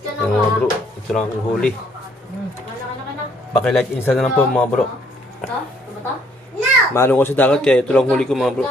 ka na Yung mga bro, ito lang ang huli. Ka na. Pakilike insta na lang po mga bro. Ito? Ito ba ito? Malong ko sa dagat kaya ito lang huli ko mga bro.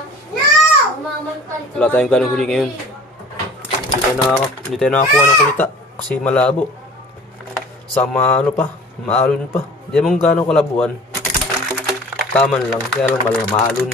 Wala tayong ganong huli ngayon. Hindi tayo nakakuha ng kulita kasi malabo. Sama ano pa, maalon pa. Hindi mong ganong kalabuan. Taman lang, kaya lang maalon.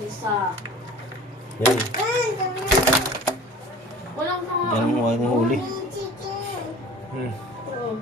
Isa. Yan. Walang mga... Yan ang mga huli. Oo.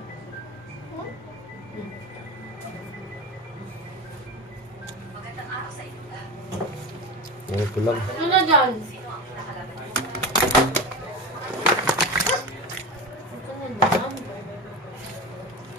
Yan ito lang. Ano na dyan?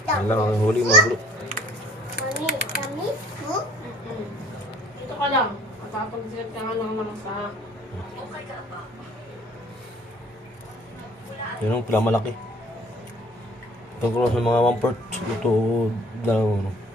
Yan lang ang huli mga bro. Ito ka lang. Matapag-sip ka nga lang sa... Yan ang pinamalaki. Ito ko sa mga 1/4. Ito, dalawang ano.